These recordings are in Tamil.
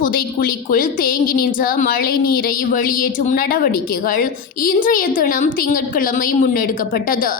புதைக்குழிக்குள் தேங்கி நின்ற மழைநீரை வெளியேற்றும் நடவடிக்கைகள் இன்றைய தினம் திங்கட்கிழமை முன்னெடுக்கப்பட்டது.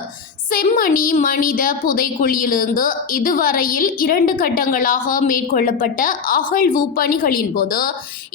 செம்மணி மனித புதைக்குழியிலிருந்து இதுவரையில் 2 கட்டங்களாக மேற்கொள்ளப்பட்ட அகழ்வு பணிகளின் போது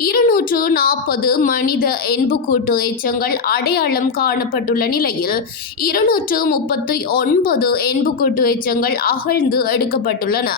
240 மனித எண்புக்கூட்டு எச்சங்கள் அடையாளம் காணப்பட்டுள்ள நிலையில் 239 எண்புக்கூட்டு எச்சங்கள் அகழ்ந்து எடுக்கப்பட்டுள்ளன.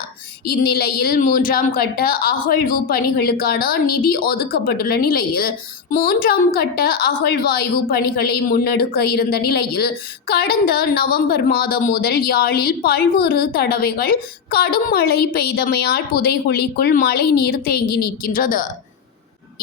இந்நிலையில் 3ஆம் கட்ட அகழ்வு பணிகளுக்கான நிதி ஒதுக்கப்பட்டுள்ள நிலையில் 3ஆம் கட்ட அகழ்வாய்வு பணிகளை முன்னெடுக்க இருந்த நிலையில் கடந்த நவம்பர் மாதம் முதல் யாழில் பல்வேறு தடவைகள் கடும் மழை பெய்தமையால் புதைகுழிக்குள் மழைநீர் தேங்கி நிற்கின்றது.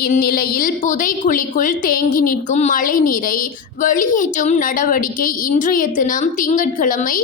இந்நிலையில் புதைக்குழிக்குள் தேங்கி நிற்கும் மழைநீரை வெளியேற்றும் நடவடிக்கை இன்றைய தினம் திங்கட்கிழமை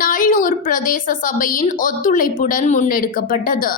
நல்லூர் பிரதேச சபையின் ஒத்துழைப்புடன் முன்னெடுக்கப்பட்டது.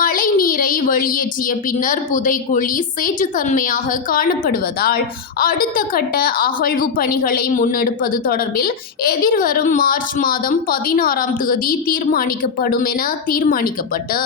மழைநீரை வெளியேற்றிய பின்னர் புதைக்குழி சேற்றுத்தன்மையாக காணப்படுவதால் அடுத்த கட்ட அகழ்வு பணிகளை முன்னெடுப்பது தொடர்பில் எதிர்வரும் மார்ச் மாதம் 16ஆம் தேதி தீர்மானிக்கப்படும் என தீர்மானிக்கப்பட்டு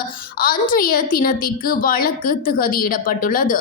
அன்றைய தினத்திற்கு வழக்கு திகதியிடப்பட்டுள்ளது.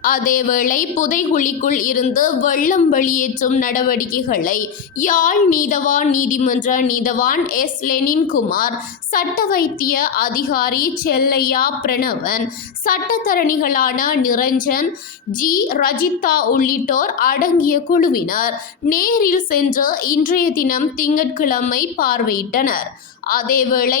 அதேவேளை புதைகுழிக்குள் இருந்து வெள்ளம் வெளியேற்றும் நடவடிக்கைகளை யாழ் நீதவான் நீதிமன்ற நீதவான் எஸ். லெனின்குமார், சட்ட வைத்திய அதிகாரி செல்லையா பிரணவன், சட்டத்தரணிகளான நிரஞ்சன், ஜி. ரஜிதா உள்ளிட்டோர் அடங்கிய குழுவினர் நேரில் சென்று இன்றைய தினம் திங்கட்கிழமை பார்வையிட்டனர். அதேவேளை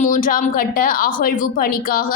3ஆம் கட்ட அகழ்வு பணிக்காக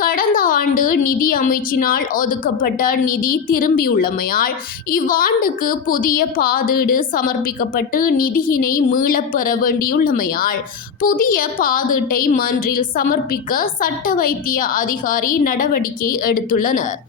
கடந்த ஆண்டு நிதி அமைச்சினால் ஒதுக்கப்பட்ட நிதி திரும்பியுள்ளமையால் இவ்வாண்டுக்கு புதிய பாதீடு சமர்ப்பிக்கப்பட்டு நிதியினை மீளப்பெற வேண்டியுள்ளமையால் புதிய பாதீட்டை மன்றில் சமர்ப்பிக்க சட்ட வைத்திய அதிகாரி நடவடிக்கை எடுத்துள்ளனர்.